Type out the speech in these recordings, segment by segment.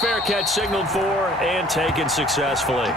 fair catch signaled for and taken successfully.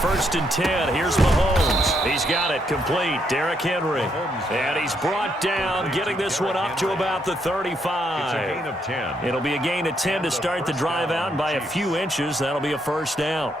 First and 10. Here's Mahomes. He's got it complete. Derrick Henry. And he's brought down, getting this one up to about the 35. It's a gain of 10. It'll be a gain of 10 to start the drive out, and by a few inches, that'll be a first down.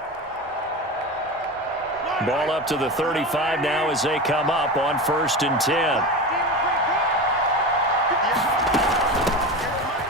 Ball up to the 35 now as they come up on first and 10.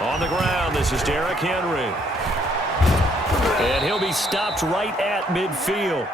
On the ground, this is Derrick Henry. And he'll be stopped right at midfield.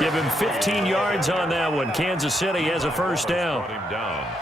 Give him 15 yards on that one. Kansas City has a first down.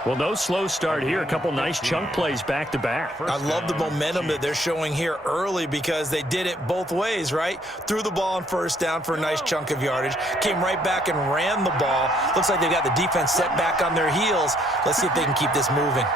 Well, no slow start here. A couple nice chunk plays back-to-back. I love the momentum that they're showing here early because they did it both ways, right? Threw the ball on first down for a nice chunk of yardage. Came right back and ran the ball. Looks like they've got the defense set back on their heels. Let's see if they can keep this moving.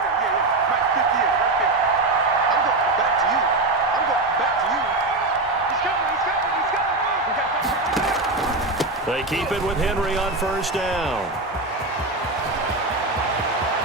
They keep it with Henry on first down.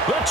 The 20.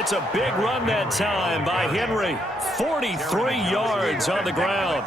It's a big run that time by Henry. 43 yards on the ground.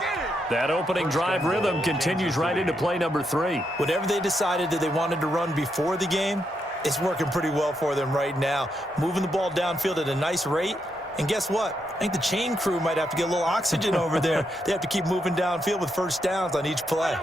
That opening drive rhythm continues right into play number 3. Whatever they decided that they wanted to run before the game, it's working pretty well for them right now. Moving the ball downfield at a nice rate. And guess what? I think the chain crew might have to get a little oxygen over there. They have to keep moving downfield with first downs on each play.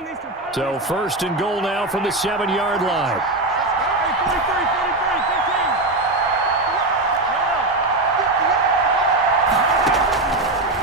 So first and goal now from the 7-yard line.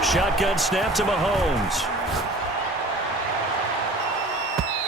Shotgun snap to Mahomes.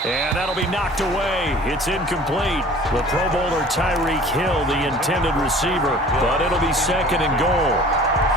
And that'll be knocked away. It's incomplete. The Pro Bowler Tyreek Hill, the intended receiver, but it'll be second and goal.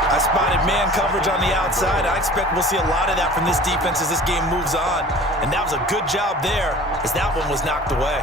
I spotted man coverage on the outside. I expect we'll see a lot of that from this defense as this game moves on. And that was a good job there as that one was knocked away.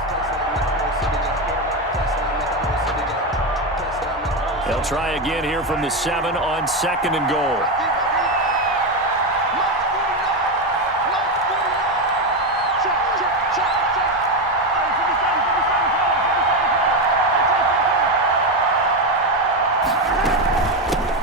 They'll try again here from the 7 on second and goal.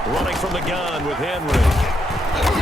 Running from the gun with Henry.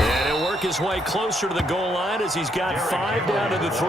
And he'll work his way closer to the goal line as he's got 5 down to the 3.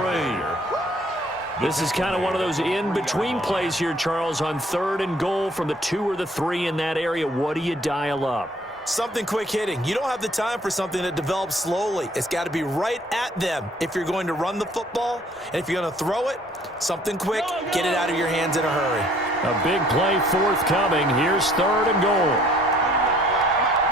This is kind of one of those in-between plays here, Charles, on third and goal from the 2 or the 3 in that area. What do you dial up? Something quick hitting. You don't have the time for something that develops slowly. It's got to be right at them if you're going to run the football. And if you're going to throw it, something quick, get it out of your hands in a hurry. A big play forthcoming. Here's third and goal.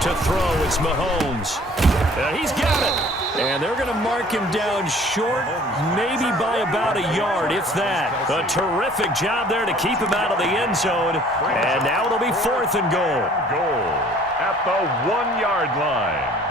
To throw, it's Mahomes. He's got it. And they're going to mark him down short, maybe by about a yard, if that. A terrific job there to keep him out of the end zone. And now it'll be fourth and goal. Goal at the 1-yard line.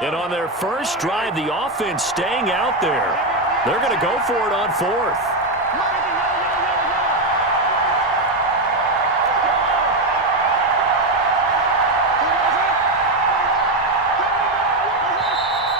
And on their first drive, the offense staying out there. They're going to go for it on fourth.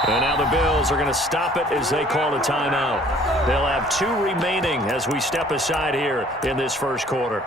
And now the Bills are going to stop it as they call a timeout. They'll have 2 remaining as we step aside here in this first quarter.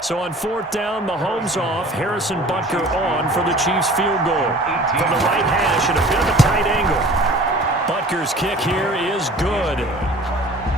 So on fourth down, Mahomes off, Harrison Butker on for the Chiefs field goal. From the right hash at a bit of a tight angle. Butker's kick here is good.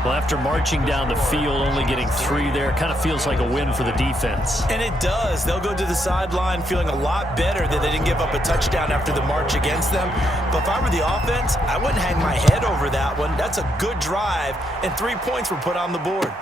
Well, after marching down the field, only getting 3 there, kind of feels like a win for the defense. And it does. They'll go to the sideline feeling a lot better that they didn't give up a touchdown after the march against them. But if I were the offense, I wouldn't hang my head over that one. That's a good drive, and 3 points were put on the board.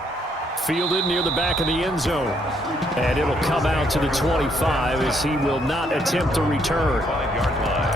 Fielded near the back of the end zone. And it'll come out to the 25 as he will not attempt to return. 5-yard line.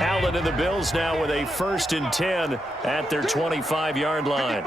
Allen and the Bills now with a 1st and 10 at their 25-yard line.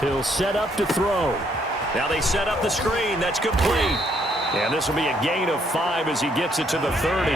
He'll set up to throw. Now they set up the screen. That's complete. And this will be a gain of 5 as he gets it to the 30.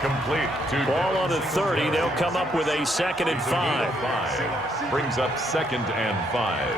Complete. Ball on the 30. They'll come up with a 2nd and 5. Brings up 2nd and 5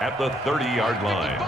at the 30-yard line.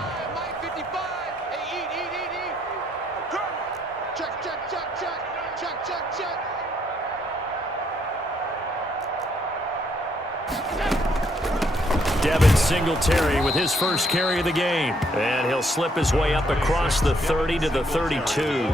Devin Singletary with his first carry of the game. And he'll slip his way up across the 30 to the 32.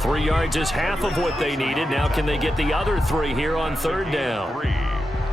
3 yards is half of what they needed. Now can they get the other 3 here on 3rd down?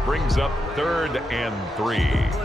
Brings up 3rd and 3.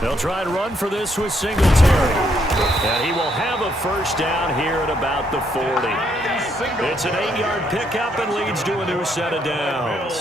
They'll try and run for this with Singletary. And he will have a 1st down here at about the 40. It's an 8-yard pickup and leads to a new set of downs.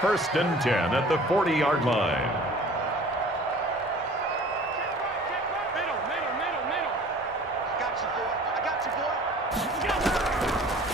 1st and 10 at the 40-yard line.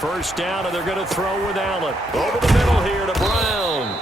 First down, and they're going to throw with Allen. Over the middle here to Brown.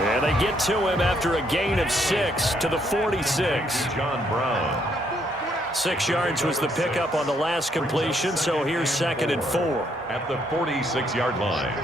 And they get to him after a gain of 6 to the 46. John Brown. 6 yards was the pickup on the last completion, so here's 2nd and 4. At the 46-yard line.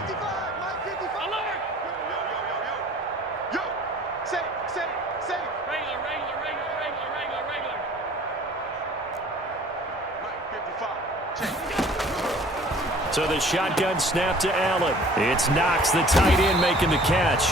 So the shotgun snap to Allen. It's Knox, the tight end, making the catch.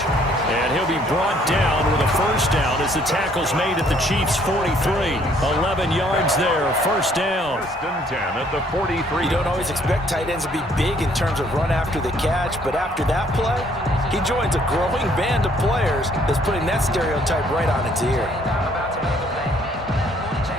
And he'll be brought down with a 1st down as the tackle's made at the Chiefs' 43. 11 yards there, 1st down. 1st and 10 at the 43. You don't always expect tight ends to be big in terms of run after the catch, but after that play, he joins a growing band of players that's putting that stereotype right on its ear.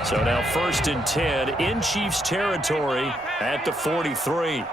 So now 1st and 10 in Chiefs territory at the 43.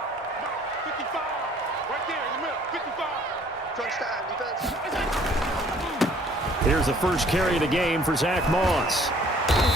Here's the first carry of the game for Zach Moss.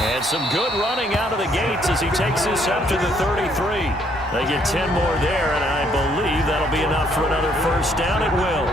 And some good running out of the gates as he takes this up to the 33. They get 10 more there, and I believe that'll be enough for another 1st down. It will.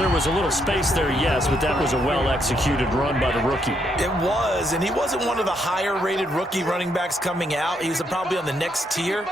There was a little space there, yes, but that was a well-executed run by the rookie. It was, and he wasn't one of the higher-rated rookie running backs coming out. He was probably on the next tier.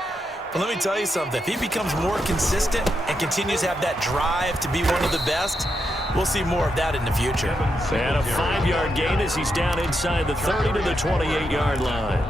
But let me tell you something. If he becomes more consistent and continues to have that drive to be one of the best, we'll see more of that in the future. And a 5-yard gain as he's down inside the 30 to the 28-yard line.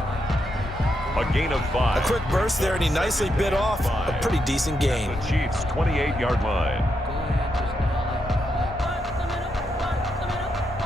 A gain of 5. A quick burst there, and he nicely bit off a pretty decent gain. The Chiefs' 28-yard line.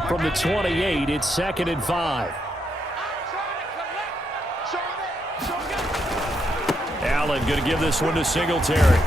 From the 28, it's 2nd and 5. Allen going to give this one to Singletary.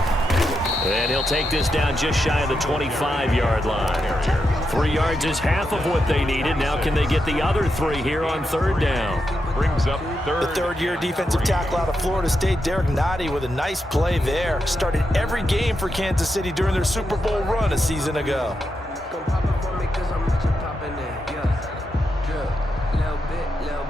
And he'll take this down just shy of the 25-yard line. 3 yards is half of what they needed. Now can they get the other 3 here on 3rd down? Brings up 3rd. The 3rd-year defensive tackle out of Florida State, Derek Nottie, with a nice play there. Started every game for Kansas City during their Super Bowl run a season ago.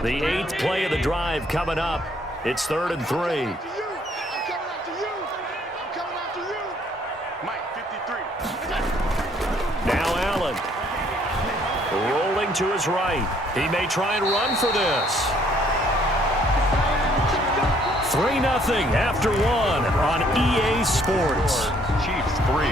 The 8th play of the drive coming up. It's 3rd and 3. Now Allen. Rolling to his right. He may try and run for this. 3-0 after 1 on EA Sports. Chiefs 3,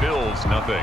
Bills 0.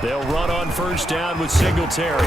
They'll run on first down with Singletary.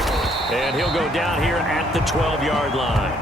And he'll go down here at the 12-yard line.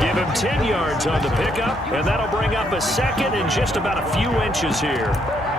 Give him 10 yards on the pickup, and that'll bring up a second and just about a few inches here.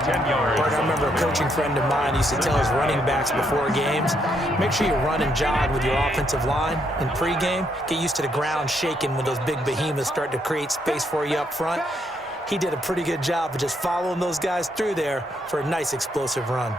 10 yards. I remember a coaching friend of mine used to tell his running backs before games, make sure you run and jog with your offensive line in pregame. Get used to the ground shaking when those big behemoths start to create space for you up front. He did a pretty good job of just following those guys through there for a nice explosive run.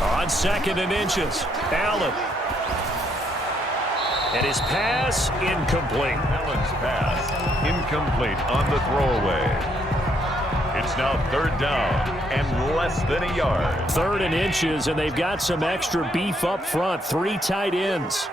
On second and inches, Allen. And his pass incomplete. Allen's pass incomplete on the throwaway. It's now third down and less than a yard. Third and inches, and they've got some extra beef up front. 3 tight ends.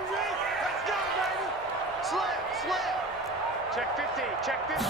Check 50, check 50.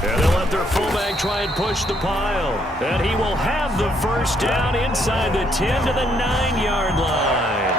And they'll let their fullback try and push the pile. And he will have the first down inside the 10 to the 9-yard line.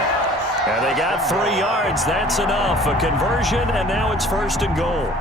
And they got 3 yards. That's enough. A conversion, and now it's first and goal.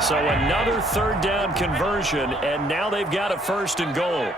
So another third down conversion, and now they've got a first and goal.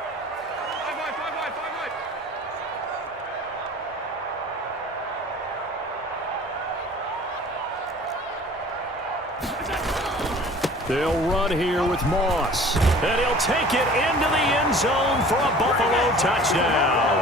They'll run here with Moss. And he'll take it into the end zone for a Buffalo touchdown.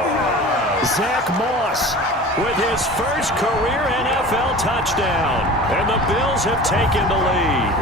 Zach Moss with his first career NFL touchdown. And the Bills have taken the lead.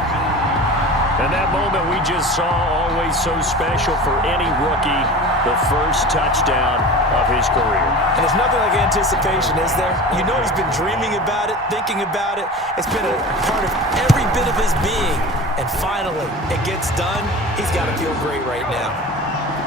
And that moment we just saw, always so special for any rookie, the first touchdown of his career. And there's nothing like anticipation, is there? You know he's been dreaming about it, thinking about it. It's been a part of every bit of his being. And finally, it gets done. He's got to feel great right now.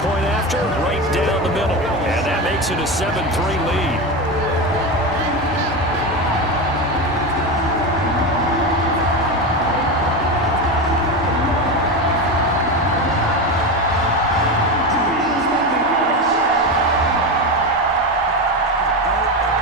Point after, right down the middle. And that makes it a 7-3 lead.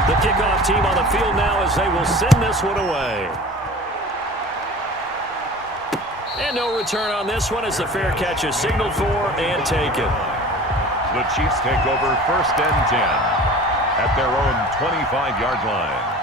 The kickoff team on the field now as they will send this one away. And no return on this one as the fair catch is signaled for and taken. The Chiefs take over first and 10 at their own 25-yard line.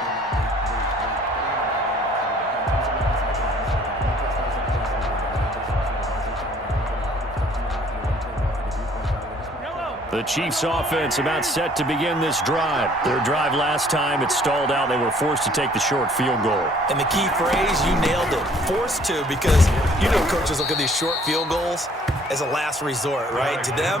The Chiefs offense about set to begin this drive. Their drive last time, it stalled out. They were forced to take the short field goal. And the key phrase, you nailed it, forced to, because you know coaches look at these short field goals as a last resort, right? To them,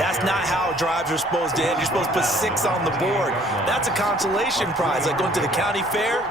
that's not how drives are supposed to end. You're supposed to put 6 on the board. That's a consolation prize, like going to the county fair.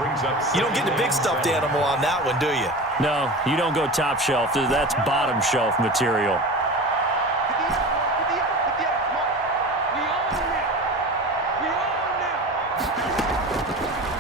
You don't get the big stuffed animal on that one, do you? No, you don't go top shelf. That's bottom shelf material.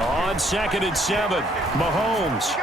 On second and 7, Mahomes.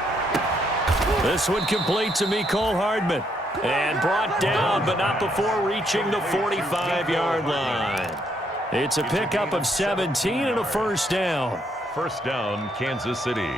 This one complete to Mecole Hardman. And brought down, but not before reaching the 45-yard line. It's a pickup of 17 and a first down. First down, Kansas City.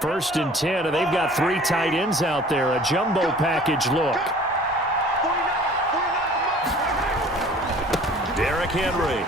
First and 10, and they've got 3 tight ends out there. A jumbo package look. Derrick Henry.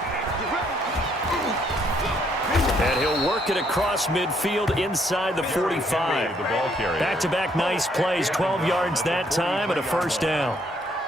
And he'll work it across midfield inside the 45. Back-to-back nice plays, 12 yards that time and a first down.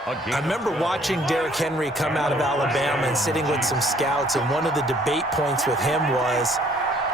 I remember watching Derrick Henry come out of Alabama and sitting with some scouts, and one of the debate points with him was,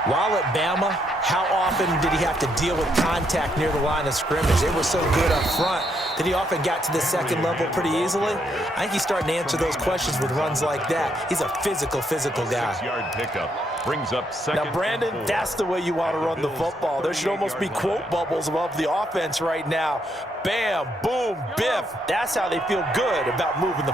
while at Bama, how often did he have to deal with contact near the line of scrimmage? They were so good up front that he often got to the second level pretty easily. I think he's starting to answer those questions with runs like that. He's a physical guy. 6-yard pickup brings up second. Now, Brandon, that's the way you want to run the football. There should almost be quote bubbles above the offense right now. Bam, boom, biff. That's how they feel good about moving the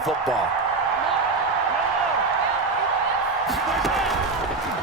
football.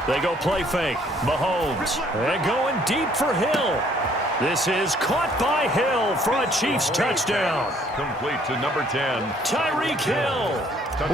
They go play fake. Mahomes. And going deep for Hill. This is caught by Hill for a Chiefs touchdown. Complete to number 10. Tyreek Hill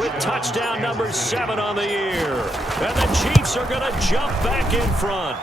with touchdown number 7 on the year. And the Chiefs are going to jump back in front.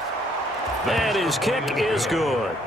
And his kick is good.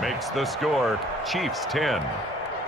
Makes the score Chiefs 10,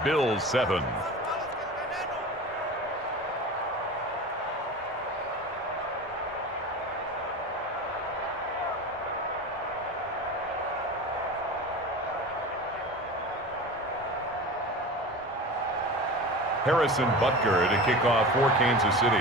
Bills 7. Harrison Butker to kick off for Kansas City.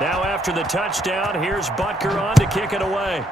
Now after the touchdown, here's Butker on to kick it away.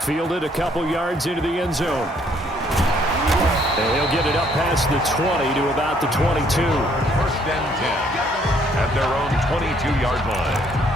Fielded a couple yards into the end zone. And he'll get it up past the 20 to about the 22. First and 10 at their own 22-yard line.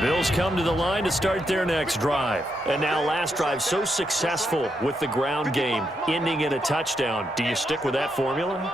Bills come to the line to start their next drive. And now last drive so successful with the ground game, ending in a touchdown. Do you stick with that formula?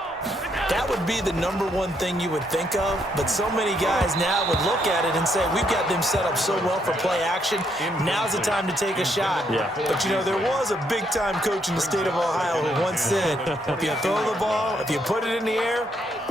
That would be the #1 thing you would think of, but so many guys now would look at it and say, we've got them set up so well for play action. Now's the time to take a shot. Yeah. But, you know, there was a big-time coach in the state of Ohio who once said, if you throw the ball, if you put it in the air,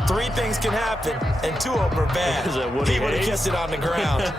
3 things can happen, and 2 of them are bad. He would have kept it on the ground.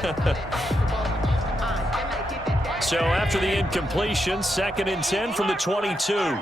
So after the incompletion, 2nd and 10 from the 22.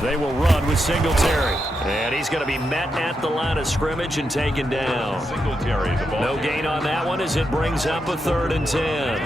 They will run with Singletary. And he's going to be met at the line of scrimmage and taken down. Singletary, the ball. No gain on that one as it brings up a 3rd and 10.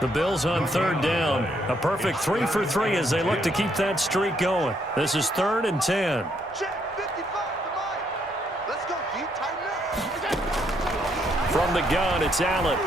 The Bills on 3rd down. A perfect 3 for 3 as they look to keep that streak going. This is 3rd and 10. From the gun, it's Allen.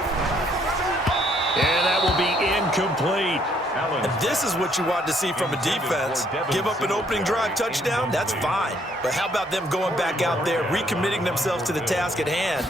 And that will be incomplete. And this is what you want to see from a defense. Give up an opening drive touchdown, that's fine. But how about them going back out there, recommitting themselves to the task at hand,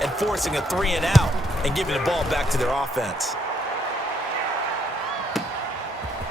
and forcing a 3 and out, and giving the ball back to their offense.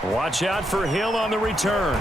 Watch out for Hill on the return.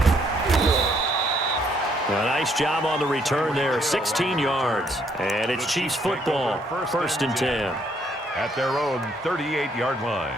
A nice job on the return there, 16 yards. And it's Chiefs football, 1st and 10. At their own 38-yard line.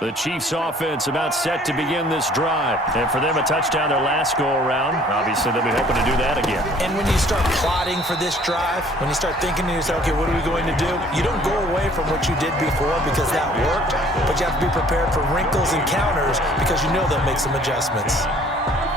The Chiefs offense about set to begin this drive. And for them, a touchdown their last go-around. Obviously, they'll be hoping to do that again. And when you start plotting for this drive, when you start thinking to yourself, okay, what are we going to do? You don't go away from what you did before because that worked, but you have to be prepared for wrinkles and counters because you know they'll make some adjustments.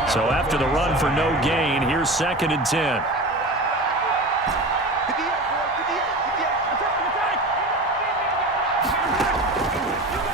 So after the run for no gain, here's 2nd and 10.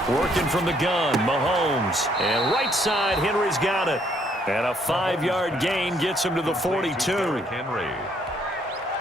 Working from the gun, Mahomes. And right side, Henry's got it. And a 5-yard gain gets him to the 42.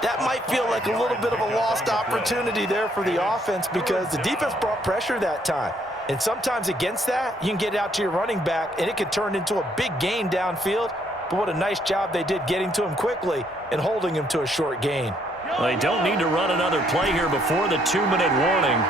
That might feel like a little bit of a lost opportunity there for the offense because the defense brought pressure that time. And sometimes against that, you can get out to your running back, and it could turn into a big gain downfield. But what a nice job they did getting to him quickly and holding him to a short gain. Well, they don't need to run another play here before the 2-minute warning.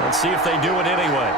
Let's see if they do it anyway.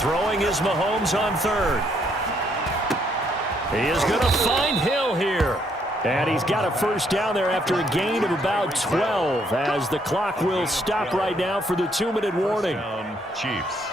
Throwing is Mahomes on 3rd. He is going to find Hill here. And he's got a 1st down there after a gain of about 12 as the clock will stop right now for the 2-minute warning. Chiefs.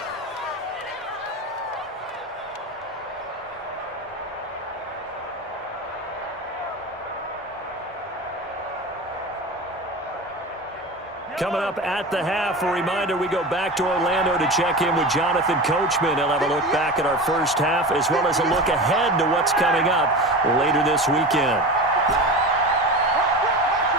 Coming up at the half, a reminder, we go back to Orlando to check in with Jonathan Coachman. He'll have a look back at our first half as well as a look ahead to what's coming up later this weekend.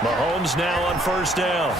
Mahomes now on 1st down.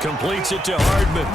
Completes it to Hardman.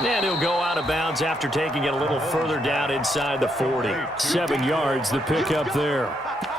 And he'll go out of bounds after taking it a little further down inside the 40. 7 yards, the pickup there.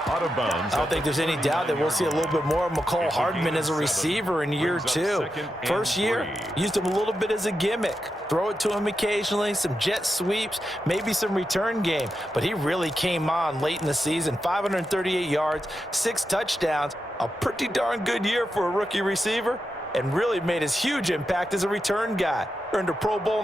Out of bounds. I don't think there's any doubt that we'll see a little bit more of McCall Hardman as a receiver in year 2. First year, used him a little bit as a gimmick. Throw it to him occasionally, some jet sweeps, maybe some return game. But he really came on late in the season. 538 yards, 6 touchdowns. A pretty darn good year for a rookie receiver. And really made his huge impact as a return guy. Earned a Pro Bowl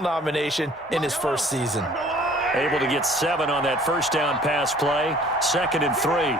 nomination in his first season. Able to get 7 on that first down pass play. 2nd and 3.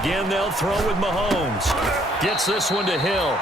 Again, they'll throw with Mahomes. Gets this one to Hill.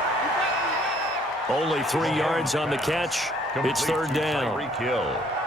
Only 3 yards on the catch. It's 3rd down.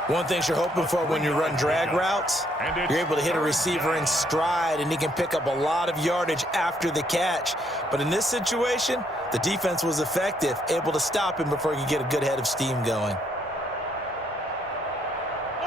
One thing you're hoping for when you run drag routes, you're able to hit a receiver in stride, and he can pick up a lot of yardage after the catch. But in this situation, the defense was effective, able to stop him before he could get a good head of steam going.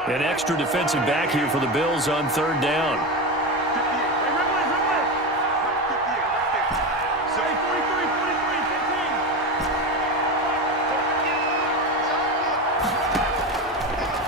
An extra defensive back here for the Bills on 3rd down.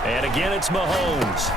And again, it's Mahomes.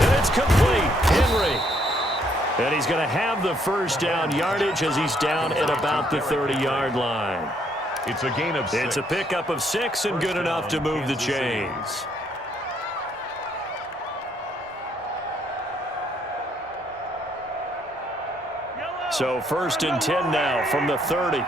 And it's complete. Henry. And he's going to have the first down yardage as he's down at about the 30-yard line. It's a gain of 6. It's a pickup of 6 and good enough to move the chains. So 1st and 10 now from the 30.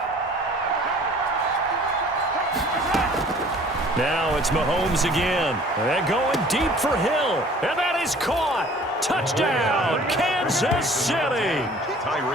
Now it's Mahomes again. And going deep for Hill. And that is caught. Touchdown, Kansas City.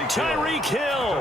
Tyreek Hill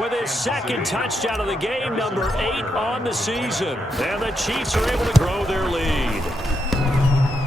with his 2nd touchdown of the game, number 8 on the season. And the Chiefs are able to grow their lead.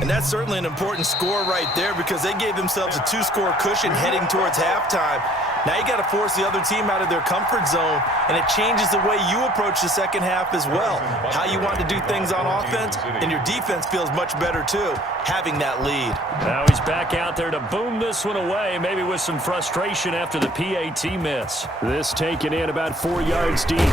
And that's certainly an important score right there because they gave themselves a 2-score cushion heading towards halftime. Now you got to force the other team out of their comfort zone, and it changes the way you approach the second half as well. How you want to do things on offense, and your defense feels much better too, having that lead. Now he's back out there to boom this one away, maybe with some frustration after the PAT miss. This taken in about 4 yards deep.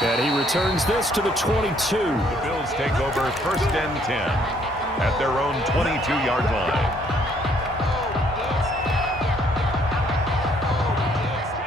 And he returns this to the 22. The Bills take over 1st and 10 at their own 22-yard line.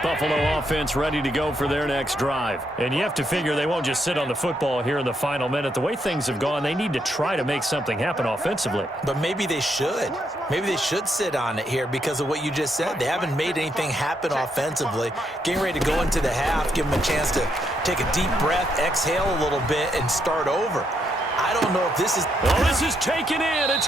Buffalo offense ready to go for their next drive. And you have to figure they won't just sit on the football here in the final minute. The way things have gone, they need to try to make something happen offensively. But maybe they should. Maybe they should sit on it here because of what you just said. They haven't made anything happen offensively. Getting ready to go into the half, give them a chance to take a deep breath, exhale a little bit, and start over. I don't know if this is... Oh, this is taken in. It's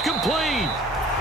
complete.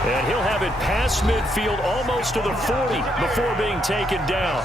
And he'll have it past midfield almost to the 40 before being taken down.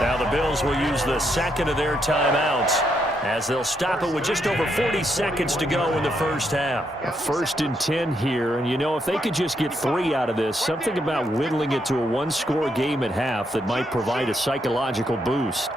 Now the Bills will use the 2nd of their timeouts as they'll stop it with just over 40 seconds to go in the first half. A 1st and 10 here, and you know, if they could just get 3 out of this, something about whittling it to a 1-score game at half that might provide a psychological boost.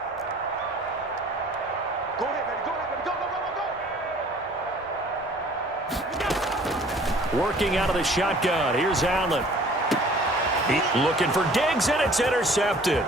Working out of the shotgun. Here's Allen. Looking for Diggs, and it's intercepted.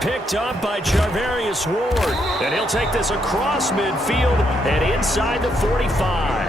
Picked up by Charvarius Ward. And he'll take this across midfield and inside the 45.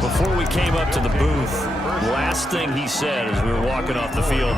Before we came up to the booth, last thing he said as we were walking off the field,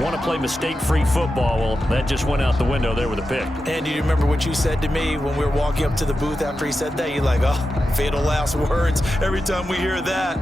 want to play mistake-free football. Well, that just went out the window there with a pick. And do you remember what you said to me when we were walking up to the booth after he said that? You're like, oh, fatal last words. Every time we hear that,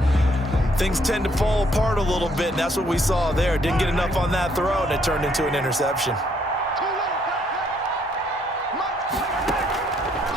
things tend to fall apart a little bit, and that's what we saw there. Didn't get enough on that throw, and it turned into an interception.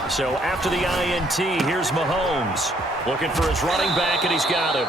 So after the INT, here's Mahomes. Looking for his running back, and he's got him.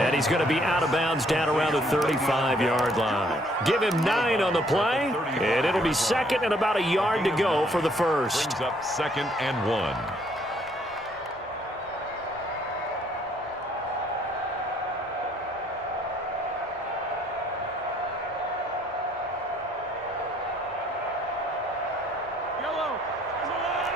And he's going to be out of bounds down around the 35-yard line. Give him 9 on the play, and it'll be 2nd and about a yard to go for the first. Brings up 2nd and 1.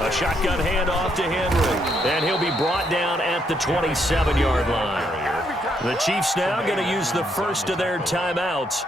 A shotgun handoff to Henry, and he'll be brought down at the 27-yard line. The Chiefs now going to use the first of their timeouts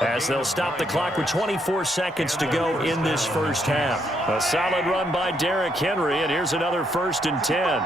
as they'll stop the clock with 24 seconds to go in this first half. A solid run by Derrick Henry, and here's another 1st and 10.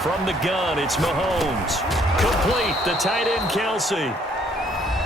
From the gun, it's Mahomes. Complete, the tight end, Kelsey.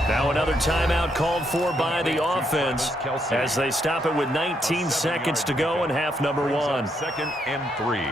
Now another timeout called for by the offense as they stop it with 19 seconds to go in half number 1. 2nd and 3.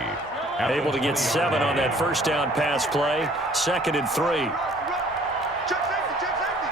Able to get 7 on that first down pass play. 2nd and 3. Check safety, check safety.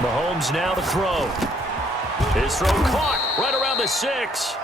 Mahomes now to throw. His throw caught right around the 6.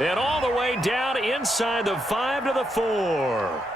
And all the way down inside the 5 to the 4.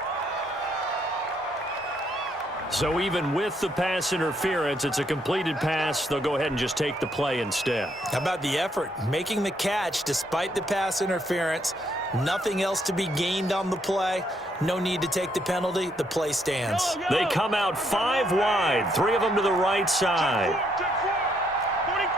So even with the pass interference, it's a completed pass. They'll go ahead and just take the play instead. How about the effort? Making the catch despite the pass interference. Nothing else to be gained on the play. No need to take the penalty. The play stands. They come out 5 wide, 3 of them to the right side. Check 4. 43,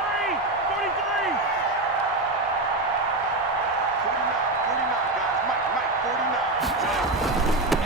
43. 49, guys. Mike,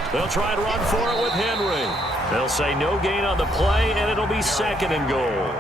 49. They'll try to run for it with Henry. They'll say no gain on the play, and it'll be 2nd and goal.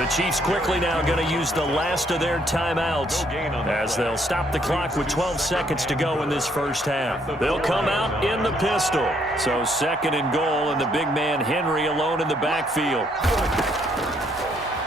The Chiefs quickly now going to use the last of their timeouts as they'll stop the clock with 12 seconds to go in this first half. They'll come out in the pistol. So 2nd and goal, and the big man Henry alone in the backfield.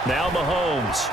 Now Mahomes.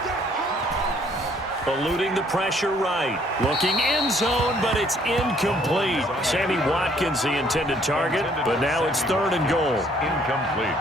Eluding the pressure right. Looking end zone, but it's incomplete. Sammy Watkins, the intended target, but now it's 3rd and goal. Incomplete.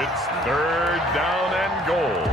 It's 3rd down and goal.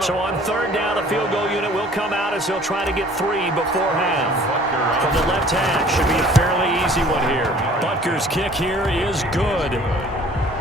So on 3rd down, the field goal unit will come out as they'll try to get 3 before half. From the left hash, should be a fairly easy one here. Butker's kick here is good.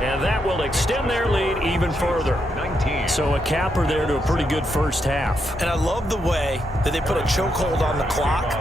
And that will extend their lead even further. 19. So a capper there to a pretty good first half. And I love the way that they put a chokehold on the clock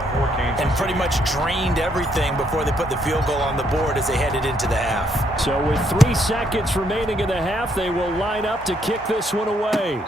and pretty much drained everything before they put the field goal on the board as they headed into the half. So with 3 seconds remaining in the half, they will line up to kick this one away.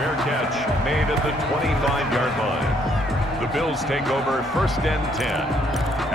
Fair catch made at the 25-yard line. The Bills take over 1st and 10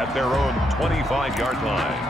at their own 25-yard line.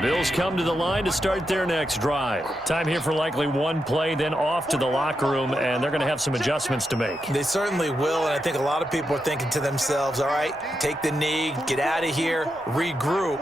Bills come to the line to start their next drive. Time here for likely one play, then off to the locker room, and they're going to have some adjustments to make. They certainly will, and I think a lot of people are thinking to themselves, all right, take the knee, get out of here, regroup.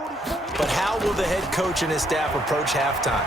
But how will the head coach and his staff approach halftime?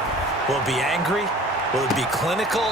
Will it be angry? Will it be clinical?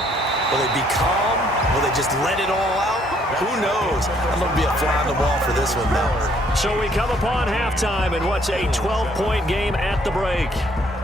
Will it be calm? Will they just let it all out? Who knows? I'm going to be a fly on the wall for this one, though. So we come upon halftime in what's a 12-point game at the break.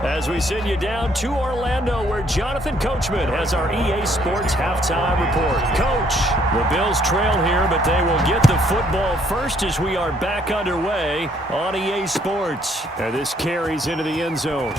As we send you down to Orlando, where Jonathan Coachman has our EA Sports halftime report. Coach, the Bills trail here, but they will get the football first as we are back underway on EA Sports. And this carries into the end zone.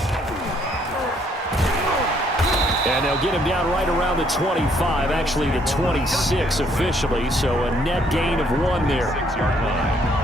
And they'll get him down right around the 25, actually the 26 officially, so a net gain of 1 there. 6-yard line.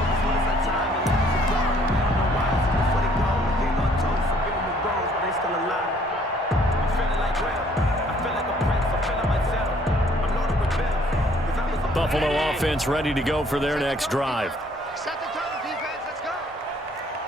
Buffalo offense ready to go for their next drive. Set the tone, defense. Let's go.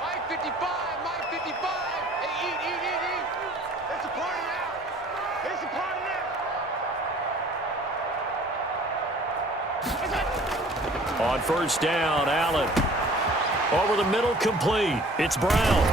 Mike 55, Mike 55. Hey, eat. It's a party now. It's a party now. On first down, Allen. Over the middle, complete. It's Brown.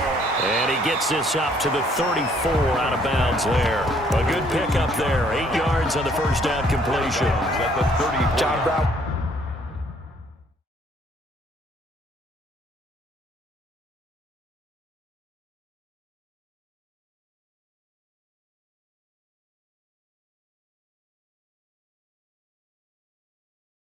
And he gets this up to the 34 out of bounds there. A good pickup there. 8 yards on the first down completion. At the 34. John Brown.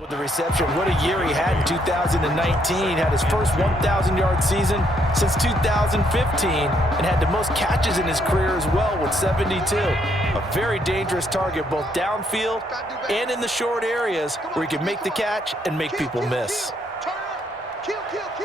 With the reception, what a year he had in 2019. Had his first 1,000-yard season since 2015 and had the most catches in his career as well with 72. A very dangerous target both downfield and in the short areas where he can make the catch and make people miss. Turn up. Kill, turn up.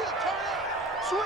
Switch.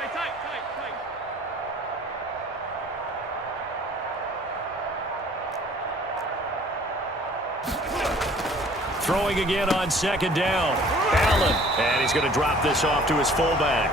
Hey, tight. Throwing again on second down. Allen. And he's going to drop this off to his fullback.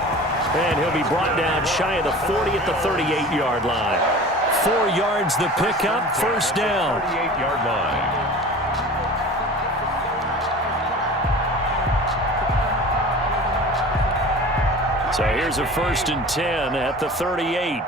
And he'll be brought down shy of the 40 at the 38-yard line. 4 yards the pickup, first down. 38-yard line. So here's a 1st and 10 at the 38.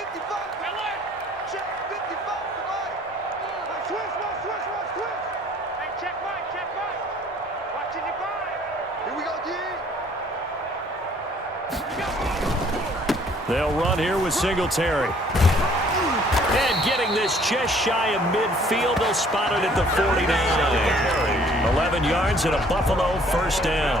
They'll run here with Singletary. And getting this just shy of midfield, they'll spot it at the 49. 11 yards and a Buffalo first down.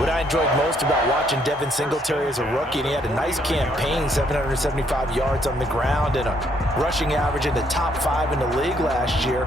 What I enjoyed most about watching Devin Singletary as a rookie, and he had a nice campaign, 775 yards on the ground and a rushing average in the top 5 in the league last year,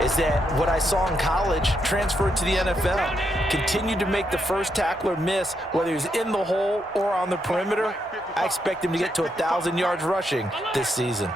is that what I saw in college transferred to the NFL. Continued to make the first tackler miss, whether he's in the hole or on the perimeter. I expect him to get to 1,000 yards rushing this season.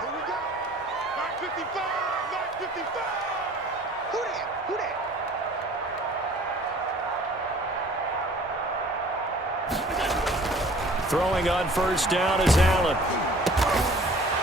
Throwing on first down is Allen.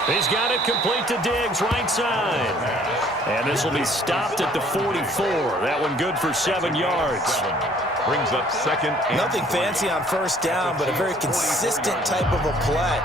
He's got it complete to Diggs, right side. And this will be stopped at the 44. That one good for 7 yards. Brings up second. Nothing fancy on first down, but a very consistent type of a play.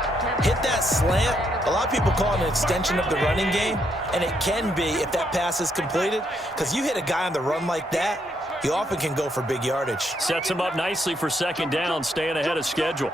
Hit that slant. A lot of people call it an extension of the running game, and it can be if that pass is completed, because you hit a guy on the run like that, you often can go for big yardage. Sets him up nicely for second down, staying ahead of schedule.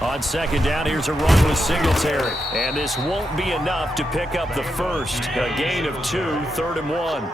On second down, here's a run with Singletary. And this won't be enough to pick up the first. A gain of 2, 3rd and 1.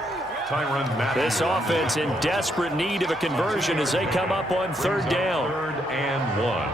This offense in desperate need of a conversion as they come up on 3rd down. 3rd and 1.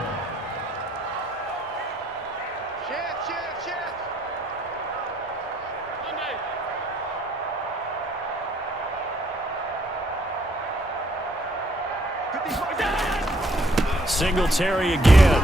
Singletary again.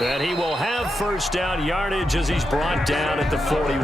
And he will have first down yardage as he's brought down at the 41.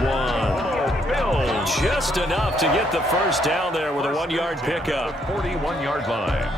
Just enough to get the first down there with a 1-yard pickup. 41-yard line.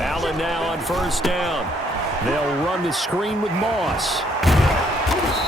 Allen now on first down. They'll run the screen with Moss.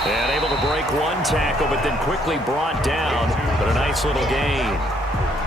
And able to break one tackle, but then quickly brought down. But a nice little gain.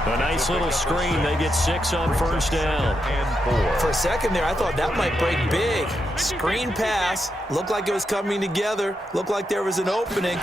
A nice little screen. They get 6 on first down. For a second there, I thought that might break big. Screen pass. Looked like it was coming together. Looked like there was an opening.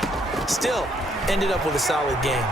Still, ended up with a solid game.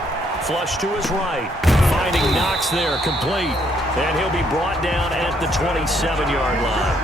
Flush to his right. Finding Knox there, complete. And he'll be brought down at the 27-yard line.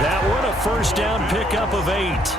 That one, a first down pickup of 8.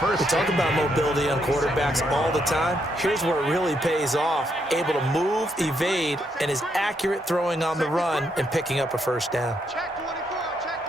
We talk about mobility on quarterbacks all the time. Here's where it really pays off. Able to move, evade, and is accurate throwing on the run and picking up a first down. Check 24, check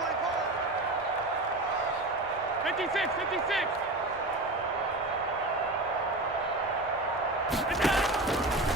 24. 56, 56.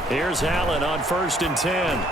Here's Allen on 1st and 10.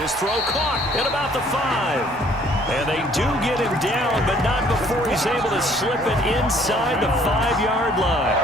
His throw caught at about the 5. And they do get him down, but not before he's able to slip it inside the 5-yard line.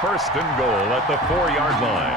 1st and goal at the 4-yard line.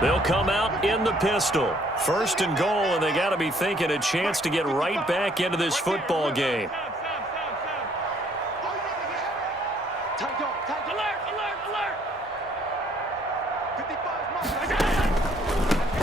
They'll come out in the pistol. 1st and goal, and they got to be thinking a chance to get right back into this football game.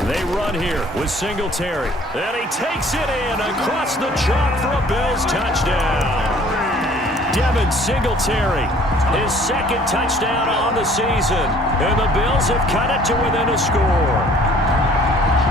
They run here with Singletary. And he takes it in across the chalk for a Bills touchdown. Devin Singletary, his second touchdown on the season. And the Bills have cut it to within a score.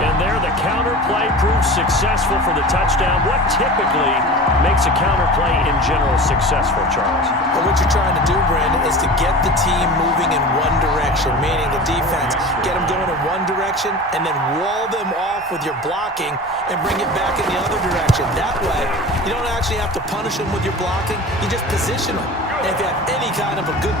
And there, the counter play proves successful for the touchdown. What typically makes a counter play in general successful, Charles? Well, what you're trying to do, Brandon, is to get the team moving in one direction, meaning the defense, get them going in one direction, and then wall them off with your blocking and bring it back in the other direction. That way, you don't actually have to punish them with your blocking. You just position them. And if you have any kind of a good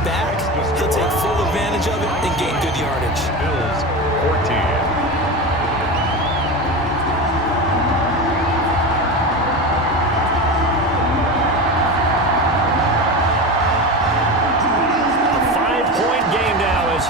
back, he'll take full advantage of it and gain good yardage. Bills 14.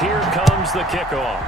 Here comes the kickoff.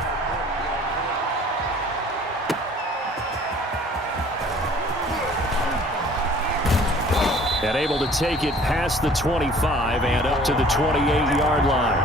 And able to take it past the 25 and up to the 28-yard line.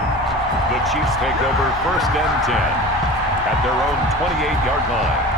The Chiefs take over first and 10 at their own 28-yard line.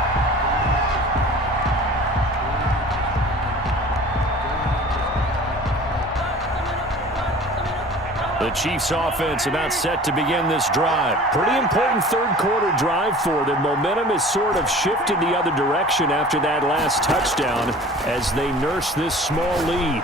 The Chiefs offense about set to begin this drive. Pretty important third quarter drive for them. Momentum has sort of shifted the other direction after that last touchdown as they nurse this small lead.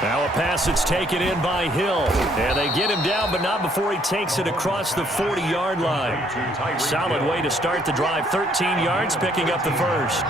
Now a pass that's taken in by Hill. And they get him down, but not before he takes it across the 40-yard line. Solid way to start the drive. 13 yards, picking up the first.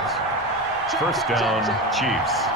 First down, Chiefs.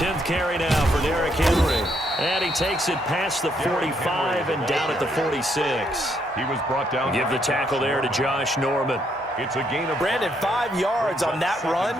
10th carry now for Derrick Henry. And he takes it past the 45 and down at the 46. He was brought down. Give the tackle there to Josh Norman. It's a gain of Brandon, 5 yards on that run.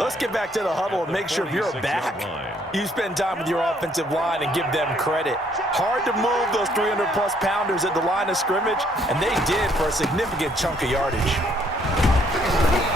Let's get back to the huddle and make sure you're back. You spend time with your offensive line and give them credit. Hard to move those 300-plus pounders at the line of scrimmage, and they did for a significant chunk of yardage.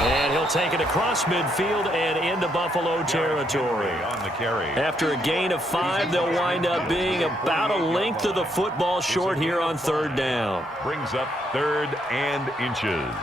And he'll take it across midfield and into Buffalo territory. On the carry. After a gain of 5, they'll wind up being about a length of the football short here on third down. Brings up third and inches.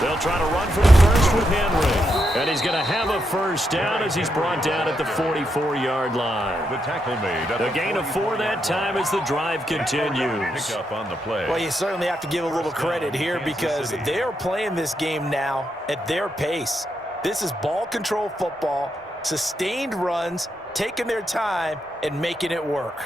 They'll try to run for the first with Henry. And he's going to have a first down as he's brought down at the 44-yard line. The tackle made. The gain of 4 that time as the drive continues. Pick up on the play. Well, you certainly have to give a little credit here because they're playing this game now at their pace. This is ball control football, sustained runs, taking their time, and making it work.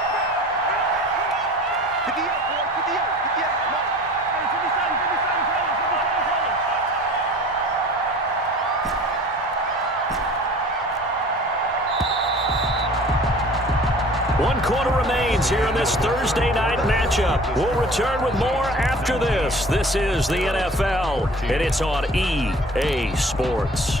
One quarter remains here in this Thursday night matchup. We'll return with more after this. This is the NFL, and it's on EA Sports.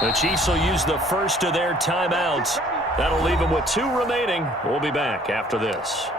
The Chiefs will use the first of their timeouts. That'll leave them with 2 remaining. We'll be back after this.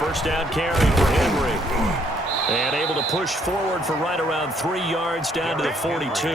First down carry for Henry. And able to push forward for right around 3 yards down to the 42.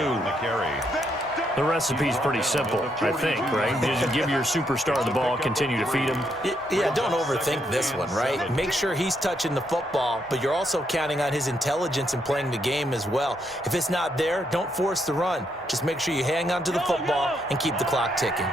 The recipe's pretty simple, I think, right? Just give your superstar the ball, continue to feed him. Yeah, don't overthink this one, right? Make sure he's touching the football, but you're also counting on his intelligence in playing the game as well. If it's not there, don't force the run. Just make sure you hang on to the football and keep the clock ticking.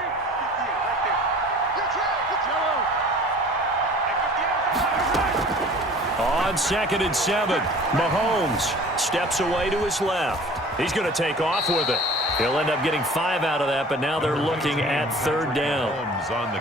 On 2nd and 7, Mahomes steps away to his left. He's going to take off with it. He'll end up getting 5 out of that, but now they're looking at 3rd down.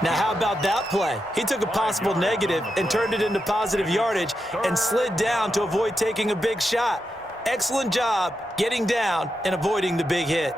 Now, how about that play? He took a possible negative and turned it into positive yardage and slid down to avoid taking a big shot. Excellent job getting down and avoiding the big hit.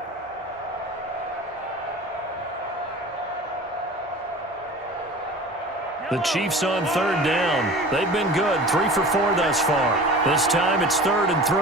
The Chiefs on 3rd down. They've been good, 3 for 4 thus far. This time it's 3rd and 3.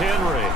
Henry.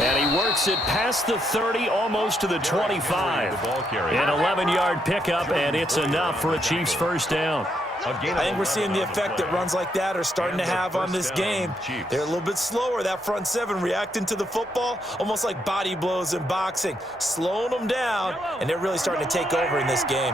And he works it past the 30, almost to the 25. An 11-yard pickup, and it's enough for a Chiefs first down. I think we're seeing the effect that runs like that are starting to have on this game. They're a little bit slower, that front 7, reacting to the football, almost like body blows in boxing, slowing them down, and they're really starting to take over in this game.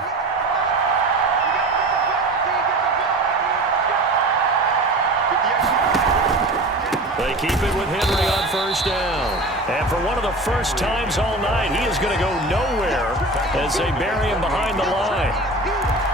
They keep it with Henry on 1st down. And for one of the first times all night, he is going to go nowhere as they bury him behind the line.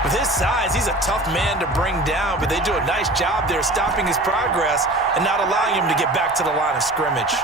With his size, he's a tough man to bring down, but they do a nice job there stopping his progress and not allowing him to get back to the line of scrimmage.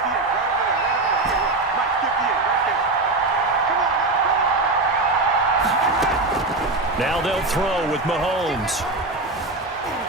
Now they'll throw with Mahomes.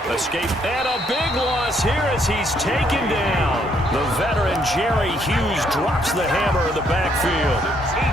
Escape and a big loss here as he's taken down. The veteran Jerry Hughes drops the hammer in the backfield.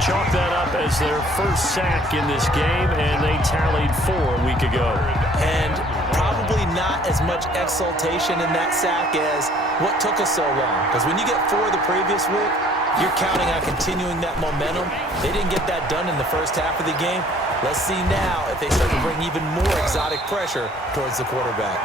Chalk that up as their first sack in this game, and they tallied 4 a week ago. And probably not as much exultation in that sack as what took us so long. Because when you get 4 the previous week, you're counting on continuing that momentum. They didn't get that done in the first half of the game. Let's see now if they start to bring even more exotic pressure towards the quarterback.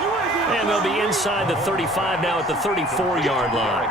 And they'll be inside the 35 now at the 34-yard line.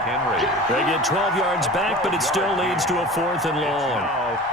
They get 12 yards back, but it still leads to a 4th and long.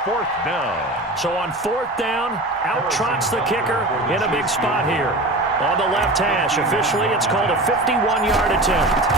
4th down. So on 4th down, out trots the kicker in a big spot here. On the left hash, officially it's called a 51-yard attempt.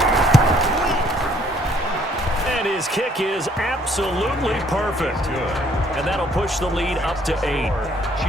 And his kick is absolutely perfect. And that'll push the lead up to 8.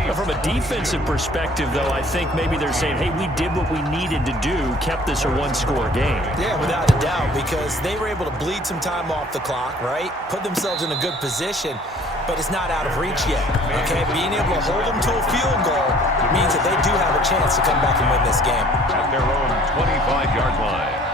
Now, from a defensive perspective, though, I think maybe they're saying, hey, we did what we needed to do, kept this a 1-score game. Yeah, without a doubt, because they were able to bleed some time off the clock, right? Put themselves in a good position, but it's not out of reach yet, okay? Being able to hold them to a field goal means that they do have a chance to come back and win this game. At their own 25-yard line.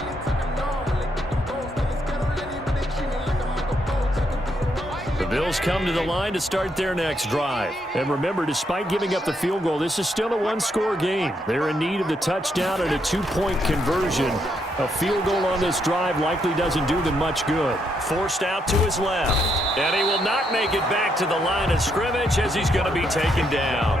Bills come to the line to start their next drive. And remember, despite giving up the field goal, this is still a 1-score game. They're in need of the touchdown and a 2-point conversion. A field goal on this drive likely doesn't do them much good. Forced out to his left. And he will not make it back to the line of scrimmage as he's going to be taken down.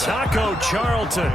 Taco Charlton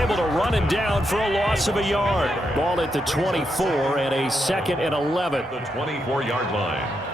able to run him down for a loss of a yard. Ball at the 24 and a 2nd and 11. The 24-yard line.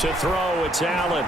To throw, it's Allen.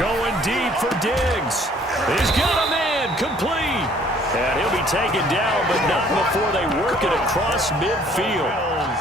Going deep for Diggs. He's got a man, complete. And he'll be taken down, but not before they work it across midfield.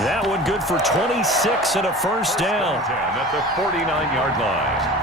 That one good for 26 and a first down. At the 49-yard line.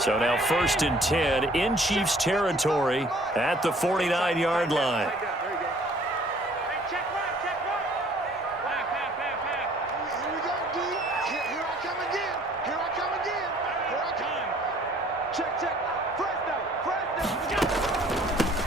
So now 1st and 10 in Chiefs territory at the 49-yard line.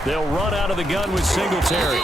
They'll run out of the gun with Singletary.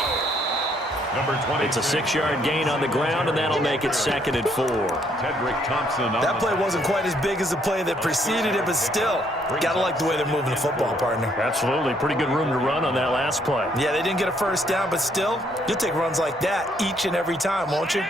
Number 20. It's a 6-yard gain on the ground, and that'll make it 2nd and 4. Tedrick Thompson. That play wasn't quite as big as the play that preceded it, but still, gotta like the way they're moving the football, partner. Absolutely. Pretty good room to run on that last play. Yeah, they didn't get a first down, but still, you'll take runs like that each and every time, won't you?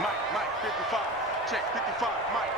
Mike, 55. Check, 55, Mike.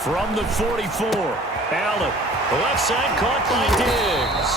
From the 44, Allen. The left side caught by Diggs.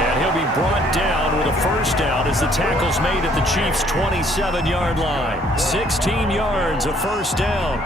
And he'll be brought down with a first down as the tackle's made at the Chiefs' 27-yard line. 16 yards, a first down.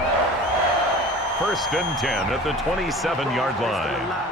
1st and 10 at the 27-yard line.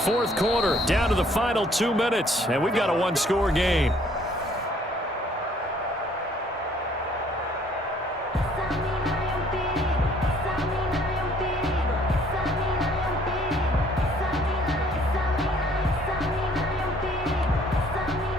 Fourth quarter, down to the final 2 minutes, and we've got a one-score game.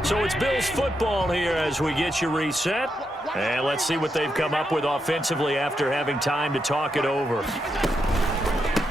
So it's Bills football here as we get you reset. And let's see what they've come up with offensively after having time to talk it over.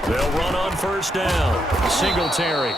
They'll run on first down. Singletary.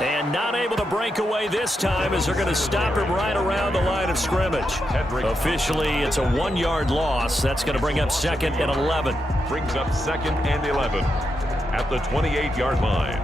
And not able to break away this time as they're going to stop him right around the line of scrimmage. Officially, it's a 1-yard loss. That's going to bring up 2nd and 11. Brings up 2nd and 11 at the 28-yard line.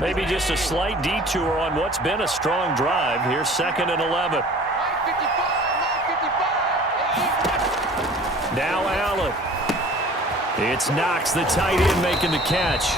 Maybe just a slight detour on what's been a strong drive. Here's 2nd and 11. Now Allen. It's Knox, the tight end, making the catch.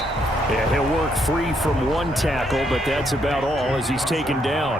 And he'll work free from one tackle, but that's about all as he's taken down.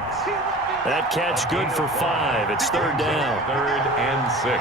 That catch good for 5. It's 3rd down. 3rd and 6.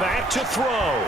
Back to throw.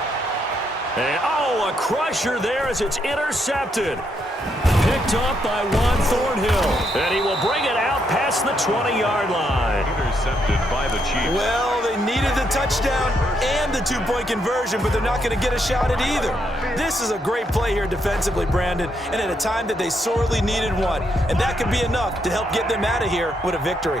And, a crusher there as it's intercepted. Picked up by Juan Thornhill. And he will bring it out past the 20-yard line. Intercepted by the Chiefs. Well, they needed the touchdown and the 2-point conversion, but they're not going to get a shot at either. This is a great play here defensively, Brandon, and at a time that they sorely needed one. And that could be enough to help get them out of here with a victory.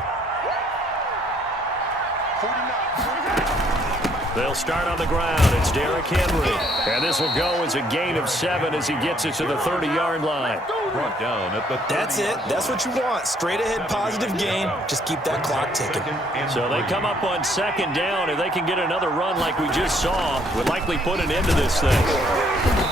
They'll start on the ground. It's Derrick Henry. And this will go as a gain of 7 as he gets it to the 30-yard line. Brought down at the 30. That's it. That's what you want. Straight ahead positive gain. Just keep that clock ticking. So they come up on 2nd down. If they can get another run like we just saw, would likely put an end to this thing.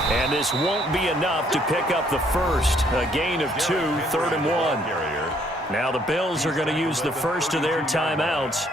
And this won't be enough to pick up the first. A gain of 2, 3rd and 1. Now the Bills are going to use the first of their timeouts,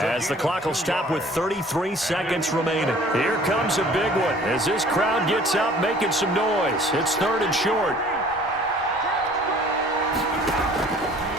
as the clock will stop with 33 seconds remaining. Here comes a big one as this crowd gets up making some noise. It's 3rd and short.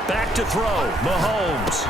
Back to throw, Mahomes.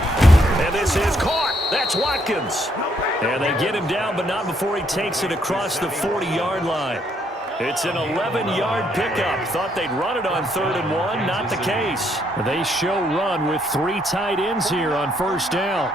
And this is caught. That's Watkins. And they get him down, but not before he takes it across the 40-yard line. It's an 11-yard pickup. Thought they'd run it on 3rd and 1. Not the case. They show run with 3 tight ends here on first down.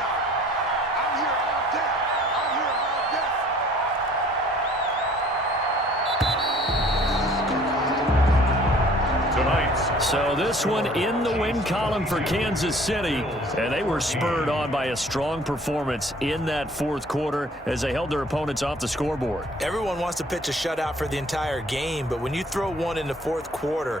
So this one in the win column for Kansas City, and they were spurred on by a strong performance in that 4th quarter as they held their opponents off the scoreboard. Everyone wants to pitch a shutout for the entire game, but when you throw one in the 4th quarter,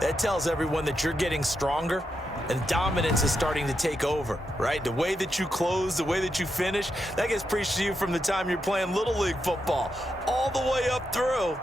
that tells everyone that you're getting stronger and dominance is starting to take over, right? The way that you close, the way that you finish, that gets preached to you from the time you're playing Little League football all the way up through.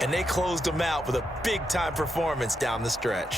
And they closed them out with a big-time performance down the stretch.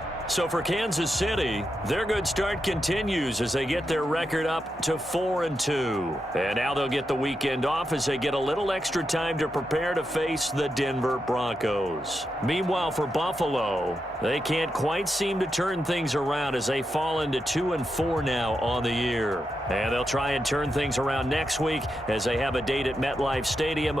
So for Kansas City, their good start continues as they get their record up to 4-2. And now they'll get the weekend off as they get a little extra time to prepare to face the Denver Broncos. Meanwhile, for Buffalo, they can't quite seem to turn things around as they fall into 2-4 now on the year. And they'll try and turn things around next week as they have a date at MetLife Stadium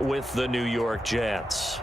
with the New York Jets.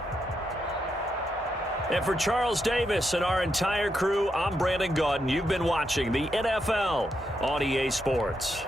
And for Charles Davis and our entire crew, I'm Brandon Gaudin. You've been watching the NFL on EA Sports.